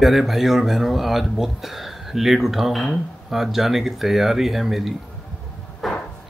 प्यारे भाई और बहनों, आज बहुत लेट उठा हूँ। आज जाने की तैयारी है मेरी,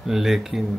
लेकिन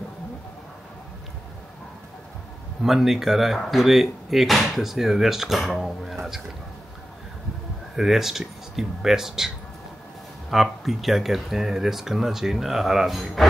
मन नहीं कर रहा है। पूरे एक हफ्ते से रेस्ट कर रहा हूँ मैं आजकल। Rest is the best. आप भी क्या कहते हैं? रेस्ट करना चाहिए ना हर आदमी को?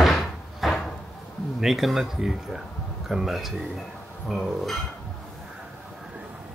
नहीं करना चाहिए क्या? करना चाहिए। और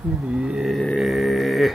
ये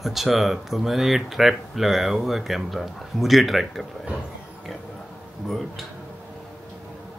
अच्छा, तो मैंने ये ट्रैप लगाया हुआ है, कैमरा मुझे ट्रैक कर रहा है कैमरा। Good,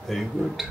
very good.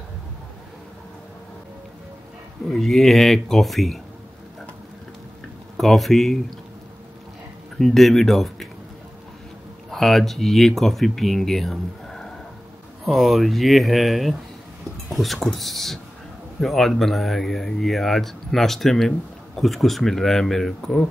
ये है कॉफ़ी डेविडॉफ की। आज ये कॉफ़ी पियेंगे हम। और ये है कुसकुस जो आज बनाया गया है। ये आज नाश्ते में कुसकुस मिल रहा है मेरे को।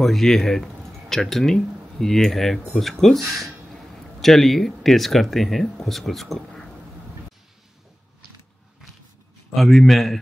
और ये है चटनी, ये है कुसकुस। चलिए टेस्ट करते हैं कुसकुस को। अभी मैं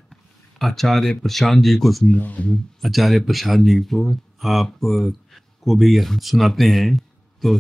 आचार्य प्रशांत जी को सुन रहा हूँ। आचार्य प्रशांत जी को आप को भी सुनाते हैं। तो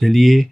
चलिए,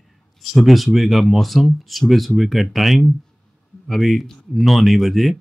सुबह सुबह का मौसम, सुबह सुबह का टाइम, अभी 9 नहीं बजे।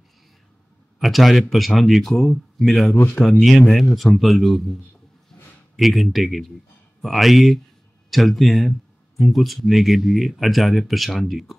आचार्य प्रशांत जी को मेरा रोज का नियम है, मैं सुनता जरूर हूँ 1 घंटे के लिए। तो आइए चलते हैं उनको सुनने के लिए, आचार्य प्रशांत जी को।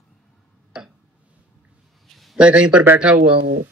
मैं कहीं पर बैठा हुआ हूँ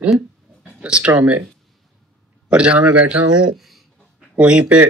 रेस्टोरेंट में, और जहां मैं बैठा हूँ वहीं पे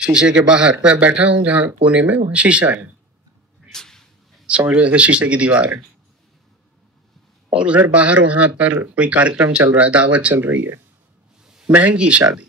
शीशे के बाहर मैं बैठा हूँ, जहां कोने में वहां शीशा है। समझ लो जैसे शीशे की दीवार है, और उधर बाहर वहां पर कोई कार्यक्रम चल रहा है, दावत चल रही है, महंगी शादी।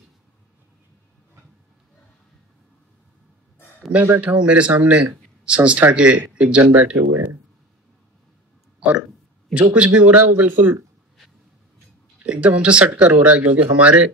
मैं बैठा हूँ, मेरे सामने संस्था के एक जन बैठे हुए हैं, और जो कुछ भी हो रहा है वो बिल्कुल एकदम हमसे सटकर हो रहा है, क्योंकि हमारे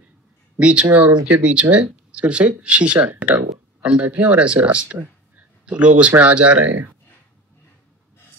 बीच में और उनके बीच में सिर्फ एक शीशा है हटा हुआ। हम बैठे हैं और ऐसे रास्ता है, तो लोग उसमें आ जा रहे हैं।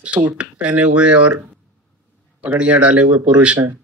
सूट पहने हुए और पगड़ियां डाले हुए पुरुष हैं,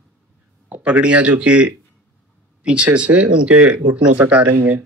पगड़ियां जो कि पीछे से उनके घुटनों तक आ रही हैं।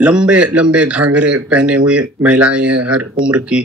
लंबे लंबे घाघरे पहने हुए महिलाएं हैं हर उम्र की,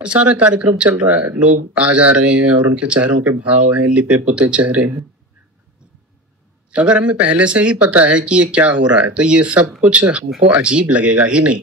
और सारा कार्यक्रम चल रहा है। लोग आ जा रहे हैं और उनके चेहरों के भाव हैं, लिपे पुते चेहरे हैं। अगर हमें पहले से ही पता है कि ये क्या हो रहा है, तो ये सब कुछ हमको अजीब लगेगा ही नहीं,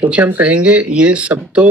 क्योंकि हम कहेंगे ये सब तो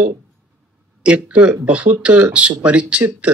एक बहुत सुपरिचित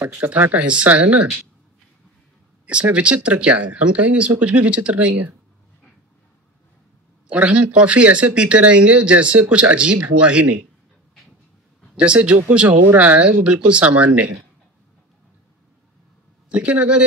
पटकथा का हिस्सा है ना, इसमें विचित्र क्या है? हम कहेंगे इसमें कुछ भी विचित्र नहीं है, और हम कॉफी ऐसे पीते रहेंगे जैसे कुछ अजीब हुआ ही नहीं, जैसे जो कुछ हो रहा है वो बिल्कुल सामान्य है। लेकिन अगर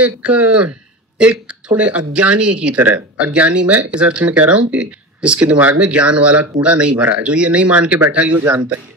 एक थोड़े अज्ञानी की तरह, अज्ञानी मैं इस अर्थ में कह रहा हूं कि जिसके दिमाग में ज्ञान वाला कूड़ा नहीं भरा है, जो ये नहीं मान के बैठा कि वो जानता ही है,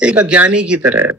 एक अज्ञानी की तरह,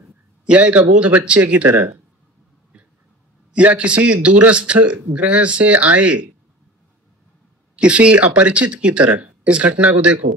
या एक अबोध बच्चे की तरह, या किसी दूरस्थ ग्रह से आए किसी अपरिचित की तरह इस घटना को देखो,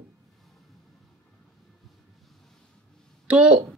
तो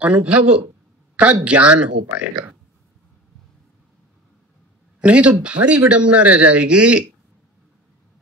अनुभव का ज्ञान हो पाएगा। नहीं तो भारी विडंबना रह जाएगी।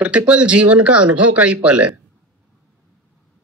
प्रतिपल जीवन का अनुभव का ही पल है,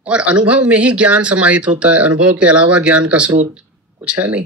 और अनुभव में ही ज्ञान समाहित होता है। अनुभव के अलावा ज्ञान का स्रोत कुछ है नहीं।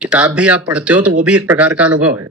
किताब भी आप पढ़ते हो तो वो भी एक प्रकार का अनुभव है।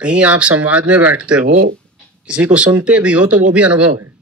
कहीं आप संवाद में बैठते हो, किसी को सुनते भी हो, तो वो भी अनुभव है।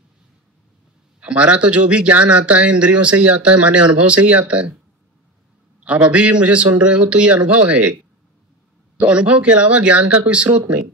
हमारा तो जो भी ज्ञान आता है इंद्रियों से ही आता है, माने अनुभव से ही आता है। आप अभी भी मुझे सुन रहे हो तो ये अनुभव है। तो अनुभव के अलावा ज्ञान का कोई स्रोत नहीं।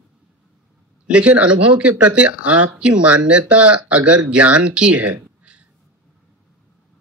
लेकिन अनुभव के प्रति आपकी मान्यता अगर ज्ञान की है,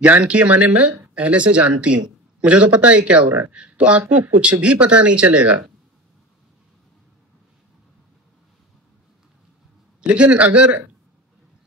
ज्ञान की माने मैं पहले से जानती हूं, मुझे तो पता है क्या हो रहा है, तो आपको कुछ भी पता नहीं चलेगा। लेकिन अगर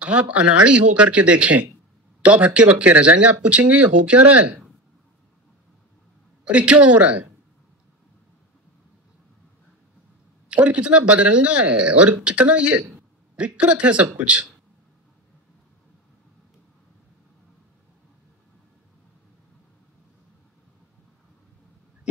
आप अनाड़ी होकर के देखें तो आप हक्के बक्के रह जाएंगे। आप पूछेंगे ये हो क्या रहा है, और ये क्यों हो रहा है, और ये कितना बदरंगा है, और कितना ये विकृत है सब कुछ।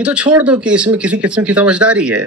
ये तो छोड़ दो कि इसमें किसी किस्म की समझदारी है,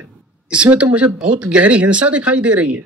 इसमें तो मुझे बहुत गहरी हिंसा दिखाई दे रही है।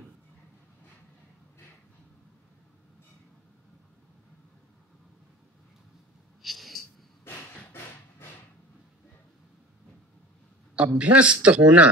अभ्यस्त होना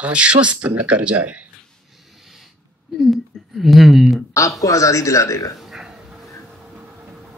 आश्वस्त न कर जाए, आपको आजादी दिला देगा।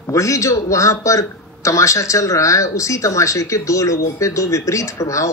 वही जो वहां पर तमाशा चल रहा है, उसी तमाशे के दो लोगों पे दो विपरीत प्रभाव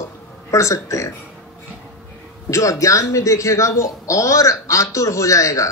पड़ सकते हैं। जो अज्ञान में देखेगा वो और आतुर हो जाएगा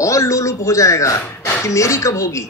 और लोलुप हो जाएगा कि मेरी कब होगी।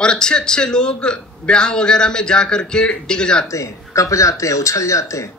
और अच्छे अच्छे लोग ब्याह वगैरह में जा करके डिग जाते हैं, कप जाते हैं, उछल जाते हैं,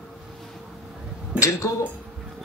जिनको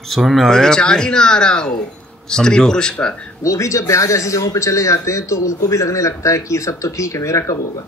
समझ में आया, विचार ही ना आ रहा हो स्त्री पुरुष का। वो भी जब ब्याह जैसी जगहों पे चले जाते हैं तो उनको भी लगने लगता है कि ये सब तो ठीक है, मेरा कब होगा।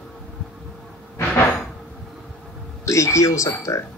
तो एक ये हो सकता है,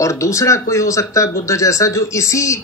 और दूसरा कोई हो सकता है बुद्ध जैसा, जो इसी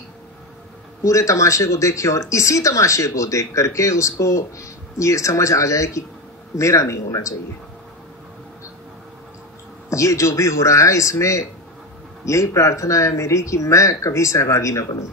पूरे तमाशे को देखे और इसी तमाशे को देख करके उसको ये समझ आ जाए कि मेरा नहीं होना चाहिए। ये जो भी हो रहा है इसमें यही प्रार्थना है मेरी कि मैं कभी सहभागी न बनूं।